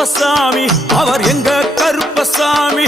கருப்பசாமி அவர் எங்க கருப்பசாமி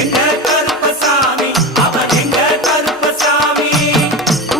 எங்க கருப்பசாமி அவர் எங்க கருப்பசாமி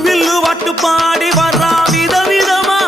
வில்லு பாட்டு பாடி வரா விதவிதமா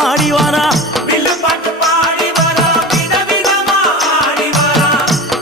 ஆடி வரா வில்லு பாட்டு பாடி வரா விதவிதமா ஆடி வரா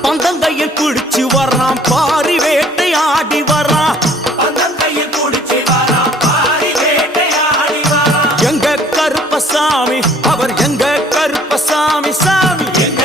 பந்தங்கையில் குடிச்சு வர்றான் பாரி வேட்டை ஆடி வரா பந்தங்கையில் குடிச்சு வரா பாரி வேட்டை ஆடி வரா எங்க கருப்பசாமி அவர் எங்க கருப்பசாமி சாமி எங்க